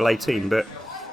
18, but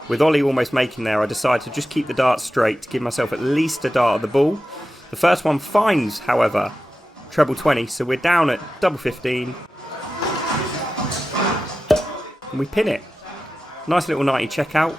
with Ollie almost making there, I decided to just keep the darts straight to give myself at least a dart at the ball. The first one finds, however, treble 20, so we're down at double 15. And we pin it. Nice little 90 checkout.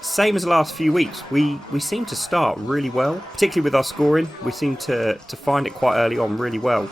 Same as the last few weeks, we seem to start really well, particularly with our scoring. We seem to find it quite early on really well.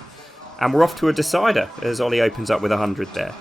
And we're off to a decider as Ollie opens up with 100 there.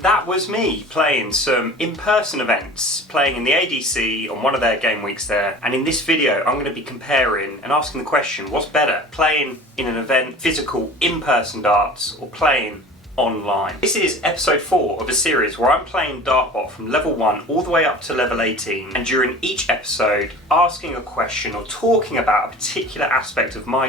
That was me playing some in-person events, playing in the ADC on one of their game weeks there. And in this video, I'm going to be comparing and asking the question, what's better, playing in an event, physical, in-person darts, or playing online? This is episode 4 of a series where I'm playing Dartbot from level 1 all the way up to level 18, and during each episode asking a question or talking about a particular aspect of my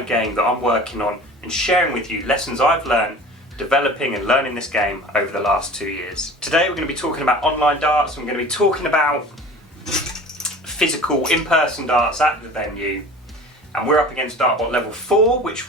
game that I'm working on and sharing with you lessons I've learned developing and learning this game over the last 2 years. Today we're going to be talking about online darts, and we're going to be talking about physical in-person darts at the venue, and we're up against Dartbot level 4, which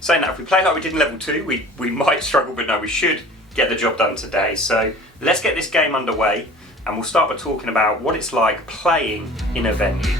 saying that if we play like we did in level 2, we might struggle, but no, we should get the job done today. So let's get this game underway, and we'll start by talking about what it's like playing in a venue.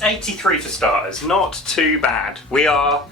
$83 for starters, not too bad. We are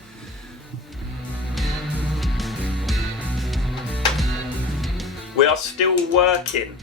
still working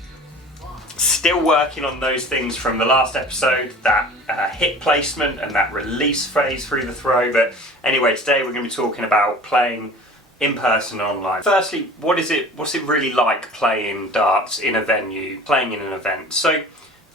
on those things from the last episode, that hit placement and that release phase through the throw. But anyway, today we're going to be talking about playing in person and online. Firstly, what's it really like playing darts in a venue, playing in an event? So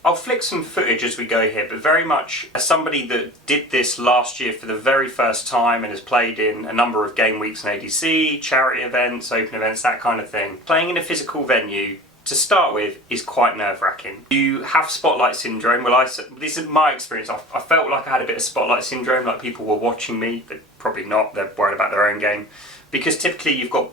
I'll flick some footage as we go here, but very much as somebody that did this last year for the very first time and has played in a number of game weeks in ADC, charity events, open events, that kind of thing, playing in a physical venue to start with is quite nerve-wracking. You have spotlight syndrome. Well, this is my experience. I felt like I had a bit of spotlight syndrome, like people were watching me, but probably not. They're worried about their own game. Because typically you've got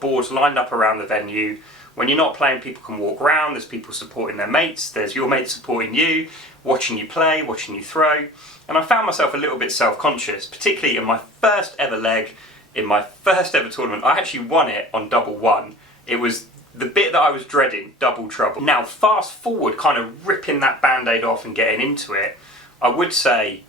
boards lined up around the venue. When you're not playing, people can walk around, there's people supporting their mates, there's your mates supporting you, watching you play, watching you throw. And I found myself a little bit self-conscious, particularly in my first ever leg, in my first ever tournament. I actually won it on double 1. It was the bit that I was dreading, double trouble. Now, fast forward, kind of ripping that band-aid off and getting into it, I would say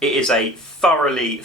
it is a thoroughly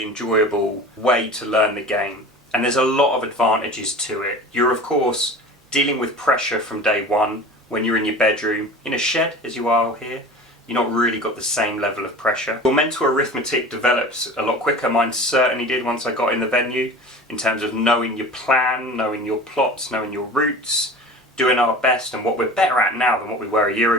enjoyable way to learn the game. And there's a lot of advantages to it. You're, of course, dealing with pressure from day one. When you're in your bedroom, in a shed as you are here, you're not really got the same level of pressure. Your mental arithmetic develops a lot quicker. Mine certainly did once I got in the venue, in terms of knowing your plan, knowing your plots, knowing your routes, doing our best. And what we're better at now than what we were a year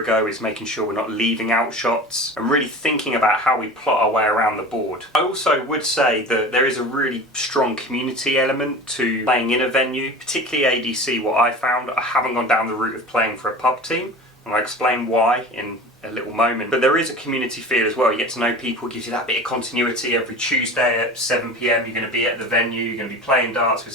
ago is making sure we're not leaving out shots and really thinking about how we plot our way around the board. I also would say that there is a really strong community element to playing in a venue, particularly ADC. What I found, I haven't gone down the route of playing for a pub team, and I'll explain why in a little moment. But there is a community feel as well. You get to know people, gives you that bit of continuity. Every Tuesday at 7 PM you're going to be at the venue, you're going to be playing darts with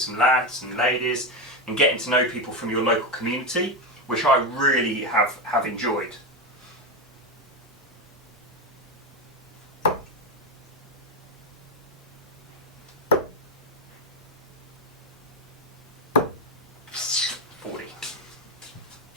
some lads and ladies, and getting to know people from your local community, which I really have enjoyed.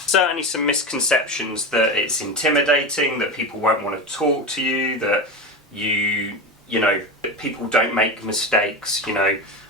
Certainly some misconceptions that it's intimidating, that people won't want to talk to you, that that people don't make mistakes,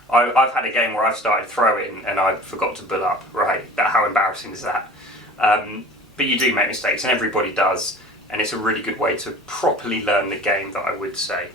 I've had a game where I've started throwing and I forgot to bull up, right? How embarrassing is that? But you do make mistakes, and everybody does, and it's a really good way to properly learn the game, that I would say.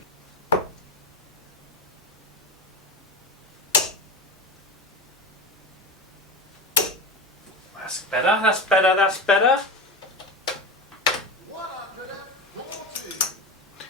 That's better.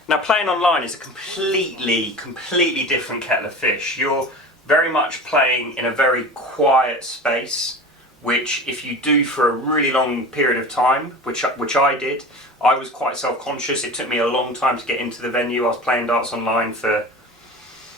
Now, playing online is a completely different kettle of fish. You're very much playing in a very quiet space, which if you do for a really long period of time, which I did, I was quite self-conscious. It took me a long time to get into the venue. I was playing darts online for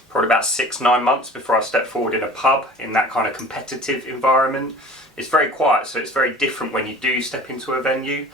probably about 6-9 months before I stepped forward in a pub in that kind of competitive environment. It's very quiet, so it's very different when you do step into a venue.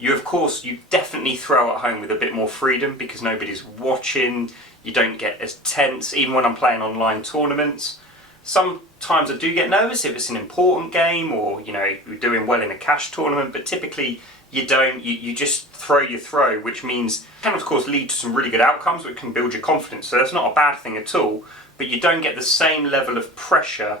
you definitely throw at home with a bit more freedom because nobody's watching, you don't get as tense, even when I'm playing online tournaments. Sometimes I do get nervous if it's an important game or, you know, you're doing well in a cash tournament, but typically you don't, you just throw your throw, which means can of course lead to some really good outcomes, which can build your confidence, so that's not a bad thing at all, but you don't get the same level of pressure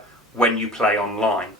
when you play online.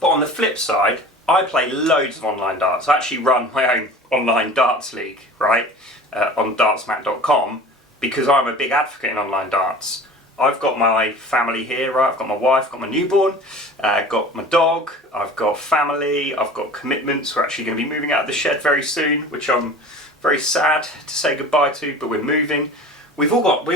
But on the flip side, I play loads of online darts. I actually run my own online darts league, right, on DartsMatt.com, because I'm a big advocate in online darts. I've got my family here, right? I've got my wife, I've got my newborn, got my dog, I've got family, I've got commitments. We're actually going to be moving out of the shed very soon, which I'm very sad to say goodbye to, but we're moving. We all got,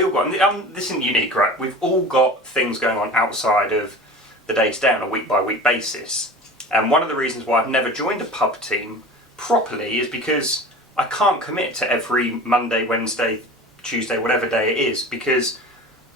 this isn't unique, right? We've all got things going on outside of the day-to-day on a week-by-week basis. And one of the reasons why I've never joined a pub team properly is because I can't commit to every Monday, Wednesday, Tuesday, whatever day it is, because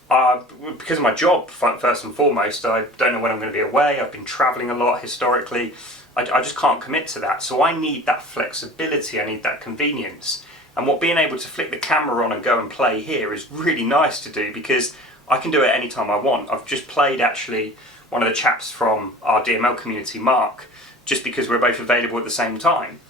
of my job, first and foremost. I don't know when I'm going to be away. I've been travelling a lot historically. I just can't commit to that. So I need that flexibility, I need that convenience. And what being able to flick the camera on and go and play here is really nice to do, because I can do it anytime I want. I've just played actually one of the chaps from our DML community, Mark, just because we're both available at the same time.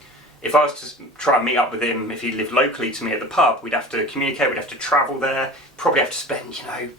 If I was to try and meet up with him, if he lived locally to me at the pub, we'd have to communicate, we'd have to travel there, probably have to spend, you know,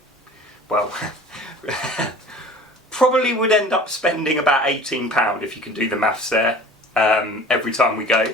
well, probably would end up spending about £18 if you can do the maths there, every time we go.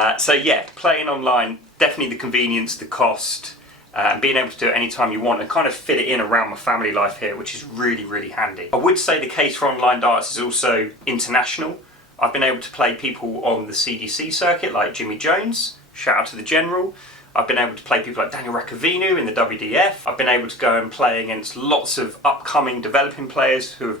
So yeah, playing online, definitely the convenience, the cost, and being able to do it anytime you want and kind of fit it in around my family life here, which is really, really handy. I would say the case for online darts is also international. I've been able to play people on the CDC circuit like Jimmy Jones, shout out to the General. I've been able to play people like Daniel Rakavinu in the WDF. I've been able to go and play against lots of upcoming developing players who have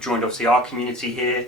joined obviously our community here,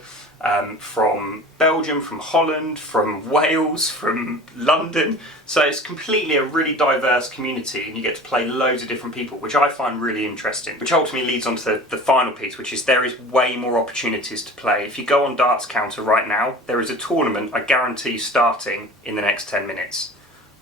from Belgium, from Holland, from Wales, from London. So it's completely a really diverse community and you get to play loads of different people, which I find really interesting. Which ultimately leads on to the final piece, which is there is way more opportunities to play. If you go on Darts Counter right now, there is a tournament I guarantee starting in the next 10 minutes.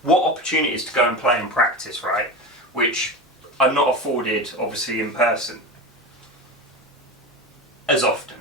What opportunities to go and play and practice, right? Which are not afforded, obviously, in person as often.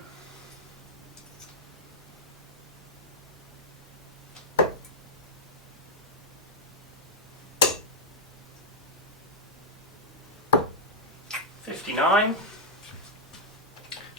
.59.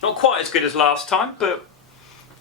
Not quite as good as last time, but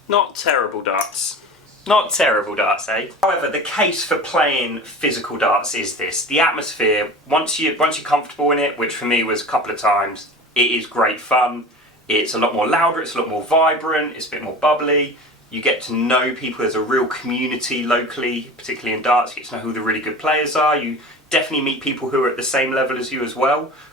not terrible darts. Not terrible darts, eh? However, the case for playing physical darts is this. The atmosphere, once you're comfortable in it, which for me was a couple of times, it is great fun. It's a lot more louder, it's a lot more vibrant, it's a bit more bubbly. You get to know people, there's a real community locally, particularly in darts. You get to know who the really good players are. You definitely meet people who are at the same level as you as well,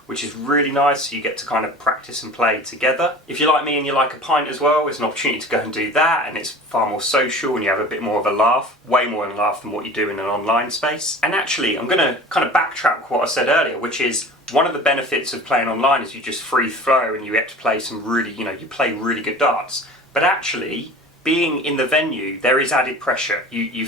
which is really nice. So you get to kind of practice and play together. If you're like me and you like a pint as well, it's an opportunity to go and do that, and it's far more social and you have a bit more of a laugh, way more of a laugh than what you do in an online space. And actually, I'm going to kind of backtrack what I said earlier, which is one of the benefits of playing online is you just free flow and you get to play some really, you know, you play really good darts. But actually, being in the venue, there is added pressure. You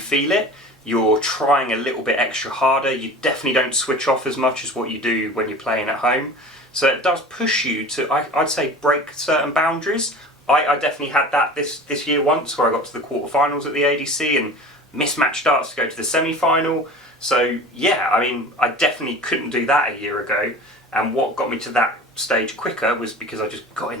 feel it. You're trying a little bit extra harder. You definitely don't switch off as much as what you do when you're playing at home. So it does push you to, I'd say, break certain boundaries. I definitely had that this year once, where I got to the quarterfinals at the ADC and mismatched darts to go to the semi-final. So yeah, I mean, I definitely couldn't do that a year ago. And what got me to that stage quicker was because I just got in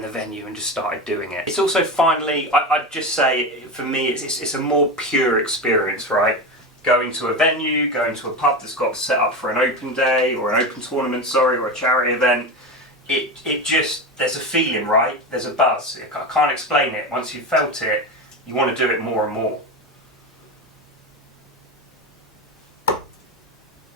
the venue and just started doing it. It's also finally, I'd just say, for me, it's a more pure experience, right? Going to a venue, going to a pub that's got set up for an open day or an open tournament, or a charity event. It just, there's a feeling, right? There's a buzz. I can't explain it. Once you've felt it, you want to do it more and more.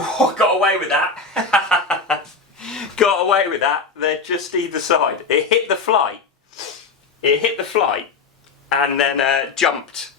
Oh, I got away with that. Got away with that. They're just either side. It hit the flight. It hit the flight, and then jumped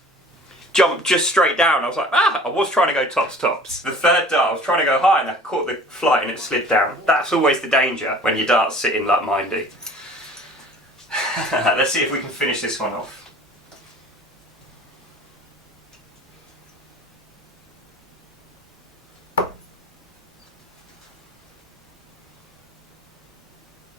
just straight down. I was like, I was trying to go tops. The third dart, I was trying to go high and I caught the flight and it slid down. That's always the danger when your darts sitting like mine do. Let's see if we can finish this one off.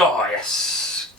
Oh yes.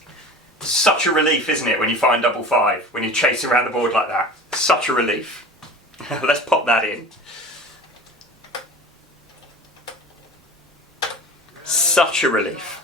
Such a relief, isn't it, when you find double five, when you're chasing around the board like that. Such a relief. Let's pop that in. Such a relief.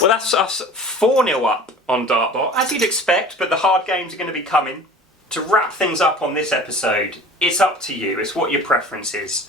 Well, that's us 4-0 up on Dartbot, as you'd expect, but the hard games are going to be coming. To wrap things up on this episode, it's up to you. It's what your preference is.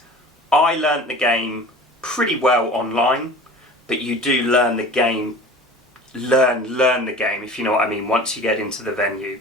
I learnt the game pretty well online, but you do learn the game, learn the game, if you know what I mean, once you get into the venue.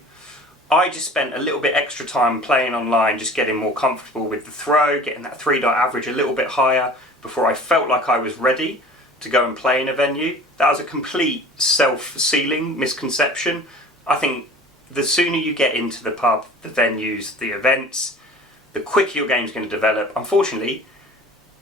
I just spent a little bit extra time playing online, just getting more comfortable with the throw, getting that 3-dot average a little bit higher before I felt like I was ready to go and play in a venue. That was a complete self-sealing misconception. I think the sooner you get into the pub, the venues, the events, the quicker your game's going to develop. Unfortunately,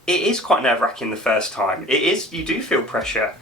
it is quite nerve-wracking the first time. It is, you do feel pressure,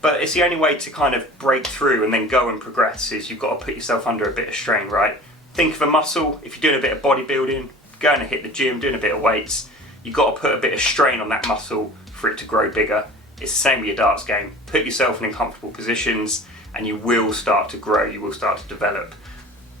but it's the only way to kind of break through and then go and progress is you've got to put yourself under a bit of strain, right? Think of a muscle. If you're doing a bit of bodybuilding, going to hit the gym, doing a bit of weights, you've got to put a bit of strain on that muscle for it to grow bigger. It's the same with your darts game. Put yourself in uncomfortable positions and you will start to grow, you will start to develop.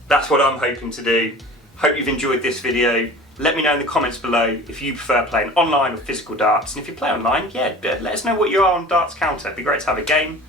That's what I'm hoping to do. Hope you've enjoyed this video. Let me know in the comments below if you prefer playing online or physical darts. And if you play online, yeah, let us know what you are on Darts Counter. It'd be great to have a game.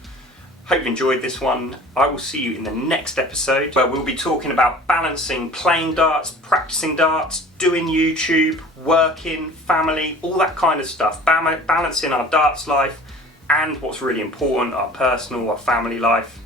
Hope you enjoyed this one. I will see you in the next episode where we'll be talking about balancing playing darts, practicing darts, doing YouTube, working, family, all that kind of stuff. Balancing our darts life and what's really important, our personal, our family life,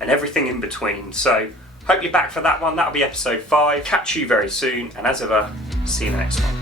and everything in between. So, hope you're back for that one. That'll be episode 5. Catch you very soon, and as ever, see you in the next one.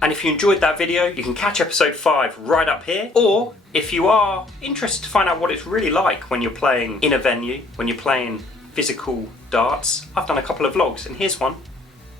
And if you enjoyed that video, you can catch episode 5 right up here. Or, if you are interested to find out what it's really like when you're playing in a venue, when you're playing physical darts, I've done a couple of vlogs, and here's one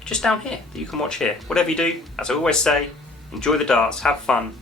just down here that you can watch here. Whatever you do, as I always say, enjoy the darts, have fun.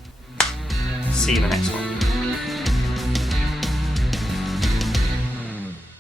See you in the next one.